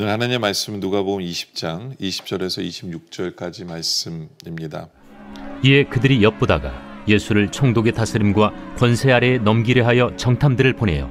오늘 하나님의 말씀은 누가복음 20장 20절에서 26절까지 말씀입니다. 이에 그들이 엿보다가 예수를 총독의 다스림과 권세 아래에 넘기려 하여 정탐들을 보내어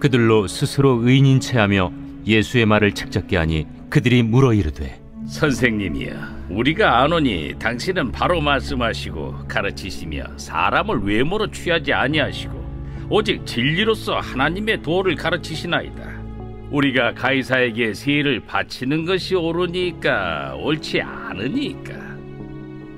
그들로 스스로 의인인 체하며 예수의 말을 책잡게 하니 그들이 물어 이르되 선생님이여, 우리가 아노니 당신은 바로 말씀하시고 가르치시며 사람을 외모로 취하지 아니하시고 오직 진리로서 하나님의 도를 가르치시나이다. 우리가 가이사에게 세를 바치는 것이 옳으니까 옳지 않으니까.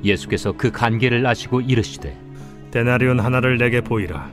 예수께서 그 간계를 아시고 이르시되 데나리온 하나를 내게 보이라.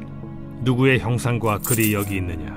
누구의 형상과 글이 여기 있느냐?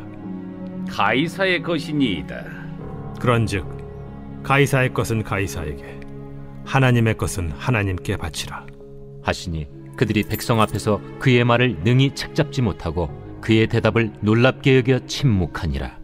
가이사의 것이니이다. 그런즉 가이사의 것은 가이사에게, 하나님의 것은 하나님께 바치라 하시니 그들이 백성 앞에서 그의 말을 능히 책잡지 못하고 그의 대답을 놀랍게 여겨 침묵하니라.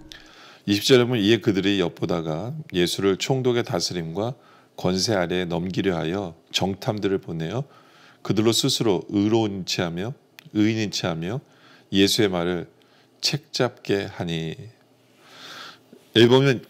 20절에 보면 이에 그들이 엿보다가 예수를 총독의 다스림과 권세 아래에 넘기려 하여 정탐들을 보내어 그들로 스스로 의로운 체하며 의인인 체하며 예수의 말을 책잡게 하니. 여기 보면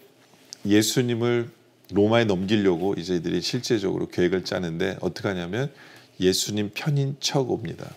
예수님을 로마에 넘기려고 이제 이들이 실제적으로 계획을 짜는데 어떻게 하냐면 예수님 편인 척 옵니다.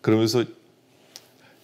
그러면서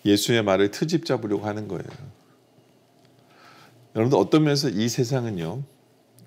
예수의 말을 트집 잡으려고 하는 거예요. 여러분들, 어떤 면에서 이 세상은요,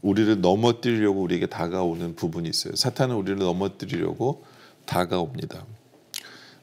우리를 넘어뜨리려고 우리에게 다가오는 부분이 있어요. 사탄은 우리를 넘어뜨리려고 다가옵니다.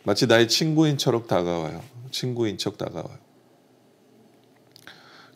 마치 나의 친구인 척 다가와요. 친구인 척 다가와요.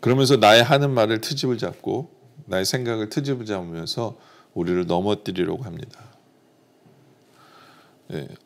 그러면서 나의 하는 말을 트집을 잡고 나의 생각을 트집을 잡으면서 우리를 넘어뜨리려고 합니다.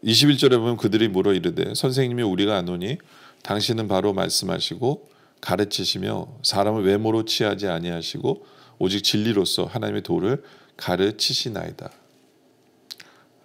21절에 보면 그들이 물어 이르되 선생님이 우리가 아노니 당신은 바로 말씀하시고 가르치시며 사람을 외모로 취하지 아니하시고 오직 진리로서 하나님의 도를 가르치시나이다.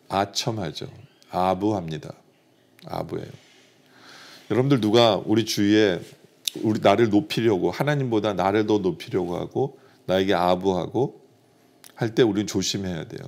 아첨하죠. 아부합니다. 아부예요. 여러분들, 누가 우리 주위에 나를 높이려고, 하나님보다 나를 더 높이려고 하고 나에게 아부하고 할 때 우리는 조심해야 돼요.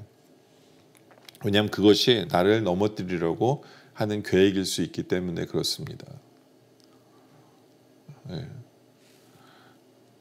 왜냐하면 그것이 나를 넘어뜨리려고 하는 계획일 수 있기 때문에 그렇습니다.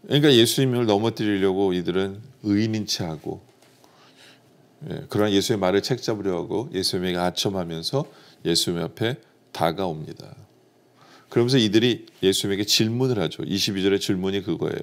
그러니까 예수님을 넘어뜨리려고 이들은 의인인 체하고 그러나 예수의 말을 책잡으려 하고 예수님에게 아첨하면서 예수님 앞에 다가옵니다. 그러면서 이들이 예수님에게 질문을 하죠. 22절의 질문이 그거예요.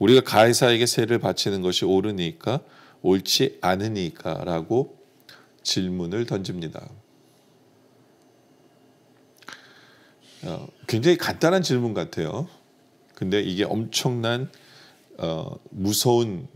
우리가 가이사에게 세를 바치는 것이 옳으니까 옳지 않으니까 라고 질문을 던집니다. 굉장히 간단한 질문 같아요. 근데 이게 엄청난 무서운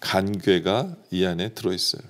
간괴가 이 안에 들어있어요.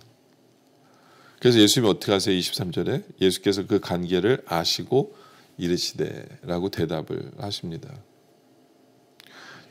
그래서 예수님이 어떻게 하세요? 23절에 예수께서 그 간계를 아시고 이르시되 라고 대답을 하십니다.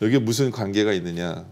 여기에 무슨 관계가 있느냐?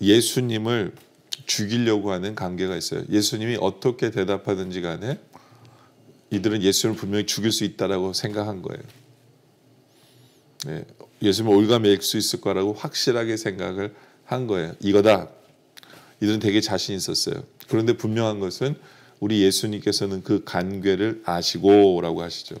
예수님을 죽이려고 하는 관계가 있어요. 예수님이 어떻게 대답하든지 간에 이들은 예수님을 분명히 죽일 수 있다라고 생각한 거예요. 예수님을 올가맬 수 있을 거라고 확실하게 생각을 한 거예요. 이거다. 이들은 되게 자신 있었어요. 그런데 분명한 것은 우리 예수님께서는 그 간괴를 아시고 라고 하시죠.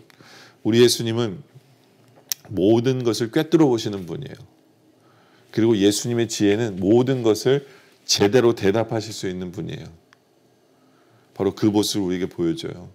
우리 예수님은 모든 것을 꿰뚫어 보시는 분이에요. 그리고 예수님의 지혜는 모든 것을 제대로 대답하실 수 있는 분이에요. 바로 그 모습을 우리에게 보여줘요.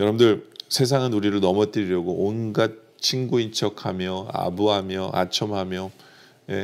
여러분들, 세상은 우리를 넘어뜨리려고 온갖 친구인 척하며 아부하며 아첨하며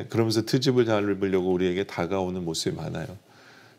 그러면서 트집을 잡으려고 우리에게 다가오는 모습이 많아요.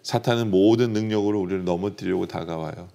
사탄은 모든 능력으로 우리를 넘어뜨리려고 다가와요.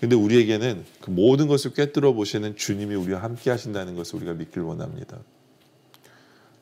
근데 우리에게는 그 모든 것을 꿰뚫어 보시는 주님이 우리와 함께 하신다는 것을 우리가 믿길 원합니다.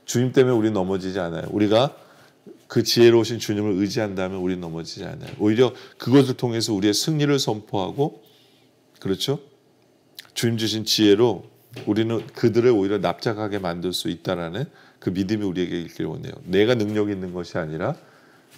주님 때문에 우리는 넘어지지 않아요. 우리가 그 지혜로우신 주님을 의지한다면 우리는 넘어지지 않아요. 오히려 그것을 통해서 우리의 승리를 선포하고, 그렇죠? 주님 주신 지혜로 우리는 그들을 오히려 납작하게 만들 수 있다라는 그 믿음이 우리에게 있길 원해요. 내가 능력이 있는 것이 아니라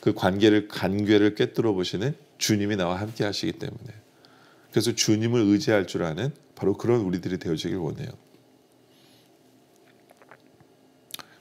그 간괴를 꿰뚫어 보시는 주님이 나와 함께 하시기 때문에, 그래서 주님을 의지할 줄 아는 바로 그런 우리들이 되어지길 원해요.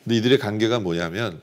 근데 이들의 관계가 뭐냐면,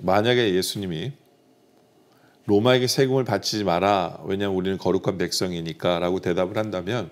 만약에 예수님이 로마에게 세금을 바치지 마라, 왜냐하면 우리는 거룩한 백성이니까 라고 대답을 한다면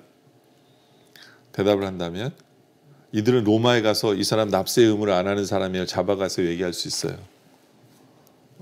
이들은 로마에 가서 이 사람 납세 의무를 안 하는 사람이야 잡아가서 얘기할 수 있어요.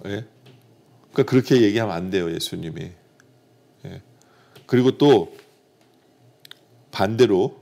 예? 그러니까 그렇게 얘기하면 안 돼요, 예수님이. 예. 그리고 또 반대로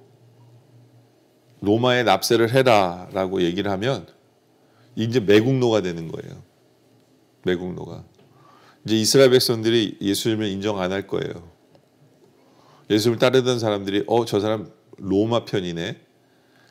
로마에 납세를 해라라고 얘기를 하면 이제 매국노가 되는 거예요. 매국노가. 이제 이스라엘 백성들이 예수님을 인정 안 할 거예요. 예수님을 따르던 사람들이 저 사람 로마 편이네.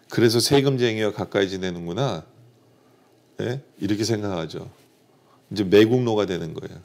그래서 세금쟁이와 가까이 지내는구나. 예? 이렇게 생각하죠. 이제 매국노가 되는 거예요.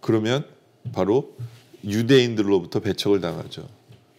그러면 바로 유대인들로부터 배척을 당하죠.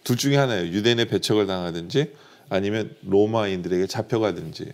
둘 중에 하나예요. 유대인의 배척을 당하든지 아니면 로마인들에게 잡혀가든지.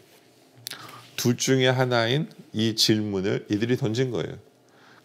둘 중에 하나인 이 질문을 이들이 던진 거예요.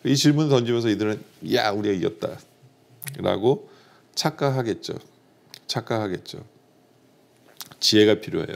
이 질문을 던지면서 이들은 야 우리가 이겼다 라고 착각하겠죠. 지혜가 필요해요.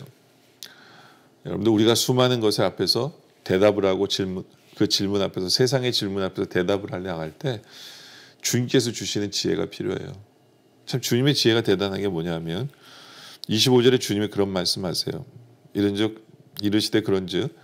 여러분들 우리가 수많은 것을 앞에서 대답을 하고 그 질문 앞에서 세상의 질문 앞에서 대답을 하려 할 때 주님께서 주시는 지혜가 필요해요. 참 주님의 지혜가 대단한 게 뭐냐면 25절에 주님이 그런 말씀하세요. 이르시되 그런즉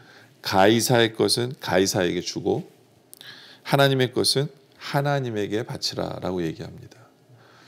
가이사의 것은 가이사에게 주고 하나님의 것은 하나님에게 바치라라고 얘기합니다.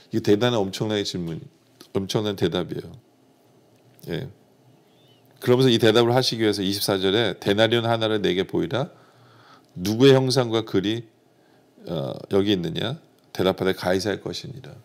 이게 대단한 엄청난 대답이에요. 예. 그러면서 이 대답을 하시기 위해서 24절에 데나리온 하나를 내게 보이라. 누구의 형상과 글이 여기 있느냐? 대답하되 가이사의 것이니라.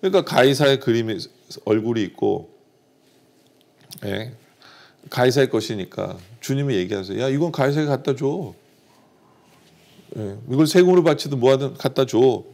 그러니까 가이사의 그림이 얼굴이 있고, 예. 가이사의 것이니까 주님이 얘기하세요. 야 이건 가이사에게 갖다 줘. 예. 이걸 세금으로 바치든 뭐하든 갖다 줘.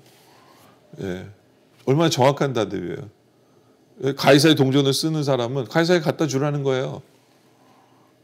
예. 얼마나 정확한 대답이에요. 가이사의 동전을 쓰는 사람은 가이사에게 갖다 주라는 거예요.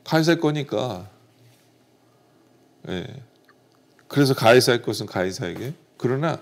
가이사의 거니까. 예. 그래서 가이사의 것은 가이사에게, 그러나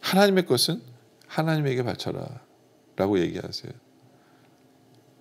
하나님의 것은 하나님에게 바쳐라 라고 얘기하세요.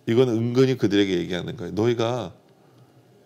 이건 은근히 그들에게 얘기하는 거예요. 너희가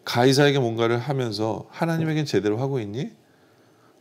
가이사에게 뭔가를 하면서 하나님에겐 제대로 하고 있니?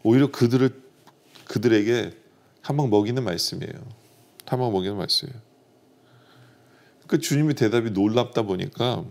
오히려 그들에게 한방 먹이는 말씀이에요. 한방 먹이는 말씀이에요. 그 주님의 대답이 놀랍다 보니까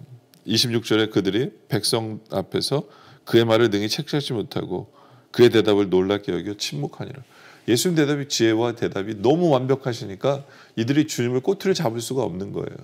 26절에 그들이 백성 앞에서 그의 말을 능히 책잡지 못하고 그의 대답을 놀랍게 여겨 침묵하니라. 예수님 대답이 지혜와 대답이 너무 완벽하시니까 이들이 주님을 꼬투리를 잡을 수가 없는 거예요.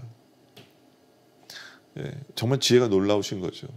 예, 정말 지혜가 놀라우신 거죠.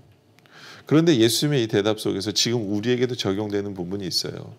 그런데 예수님의 이 대답 속에서 지금 우리에게도 적용되는 부분이 있어요.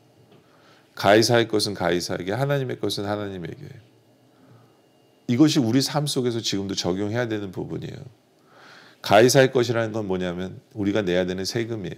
가이사의 것은 가이사에게, 하나님의 것은 하나님에게. 이것이 우리 삶 속에서 지금도 적용해야 되는 부분이에요. 가이사의 것이라는 건 뭐냐면 우리가 내야 되는 세금이에요.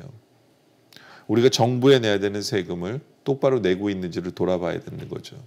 우리가 정부에 내야 되는 세금을 똑바로 내고 있는지를 돌아봐야 되는 거죠.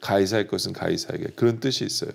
가이사의 것은 가이사에게. 그런 뜻이 있어요.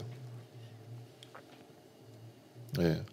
예.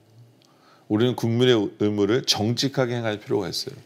우리는 국민의 의무를 정직하게 행할 필요가 있어요.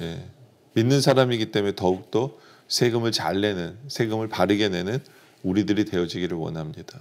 예. 믿는 사람이기 때문에 더욱더 세금을 잘 내는, 세금을 바르게 내는 우리들이 되어지기를 원합니다.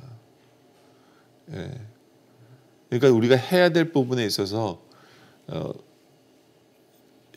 예. 그러니까 우리가 해야 될 부분에 있어서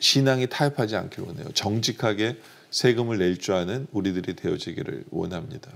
신앙이 타협하지 않기를 원해요. 정직하게 세금을 낼 줄 아는 우리들이 되어지기를 원합니다.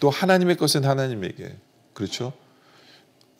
또 하나님의 것은 하나님에게. 그렇죠?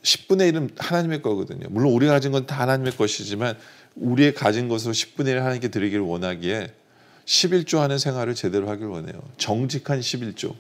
10분의 1은 하나님의 거거든요. 물론 우리가 가진 건 다 하나님의 것이지만 우리의 가진 것으로 10분의 1을 하나님께 드리기를 원하기에 11조 하는 생활을 제대로 하길 원해요. 정직한 11조.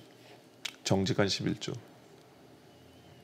정직한 11조.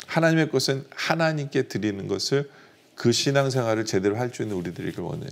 하나님의 것은 하나님께 드리는 것을 그 신앙생활을 제대로 할 수 있는 우리들이길 원해요.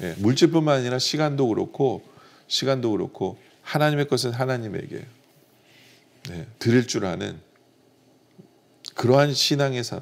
예, 물질뿐만 아니라 시간도 그렇고 하나님의 것은 하나님에게 드릴 줄 아는 그러한 신앙의 삶.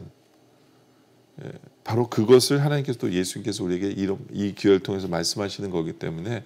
예, 바로 그것을 하나님께서 또 예수님께서 우리에게 이 기회를 통해서 말씀하시는 거기 때문에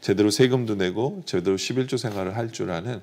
제대로 세금도 내고 제대로 11조 생활을 할 줄 아는,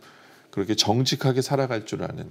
그렇게 정직하게 살아갈 줄 아는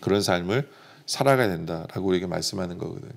그런 삶을 살아가야 된다라고 우리에게 말씀하는 거거든요.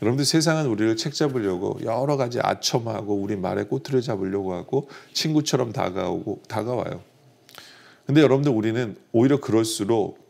여러분들 세상은 우리를 책잡으려고 여러 가지 아첨하고 우리 말에 꼬투리를 잡으려고 하고 친구처럼 다가와요. 근데 여러분들 우리는 오히려 그럴수록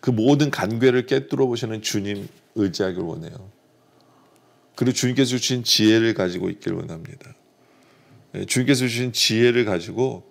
그 모든 간괴를 깨뚫어 보시는 주님 의지하길 원해요. 그리고 주님께서 주신 지혜를 가지고 있길 원합니다. 주님께서 주신 지혜를 가지고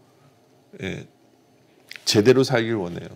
제대로 살길 원해요.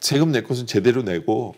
세금 낼 것은 제대로 내고,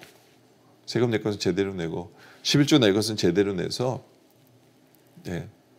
세금 낼 것은 제대로 내고, 11조 낼 것은 제대로 내서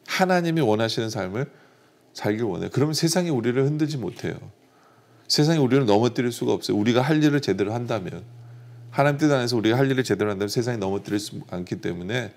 하나님이 원하시는 삶을 살길 원해요. 그러면 세상이 우리를 흔들지 못해요. 세상이 우리를 넘어뜨릴 수가 없어요. 우리가 할 일을 제대로 한다면, 하나님 뜻 안에서 우리가 할 일을 제대로 한다면 세상이 넘어뜨릴 수 않기 때문에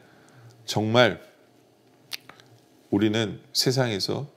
정말 우리는 세상에서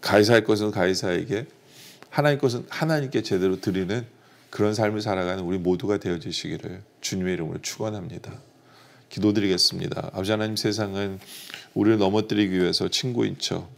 가이사의 것은 가이사에게, 하나님 것은 하나님께 제대로 드리는 그런 삶을 살아가는 우리 모두가 되어지시기를 주님의 이름으로 축원합니다. 기도드리겠습니다. 아버지 하나님, 세상은 우리를 넘어뜨리기 위해서 친구인 척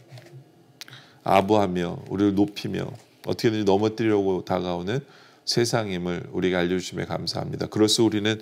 아부하며 우리를 높이며 어떻게든지 넘어뜨리려고 다가오는 세상임을 우리가 알려주심에 감사합니다. 그로써 우리는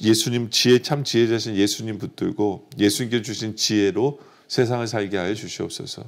예수님 참 지혜자신 예수님 붙들고 예수님께 주신 지혜로 세상을 살게 하여 주시옵소서.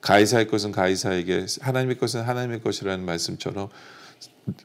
가이사의 것은 가이사에게, 하나님의 것은 하나님의 것이라는 말씀처럼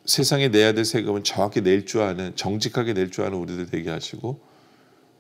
세상에 내야 될 세금은 정확히 낼 줄 아는, 정직하게 낼 줄 아는 우리들 되게 하시고,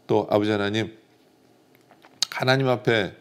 또 아버지 하나님, 하나님 앞에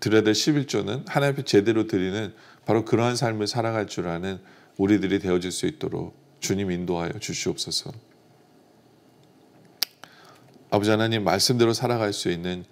드려야 될 11조는 하나님 앞에 제대로 드리는 바로 그러한 삶을 살아갈 줄 아는 우리들이 되어질 수 있도록 주님 인도하여 주시옵소서. 아버지 하나님, 말씀대로 살아갈 수 있는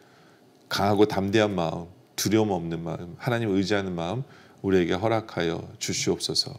강하고 담대한 마음, 두려움 없는 마음, 하나님 의지하는 마음 우리에게 허락하여 주시옵소서.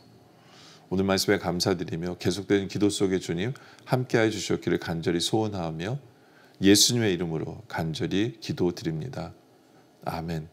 오늘 말씀에 감사드리며 계속되는 기도 속에 주님 함께하여 주시옵기를 간절히 소원하며 예수님의 이름으로 간절히 기도드립니다. 아멘.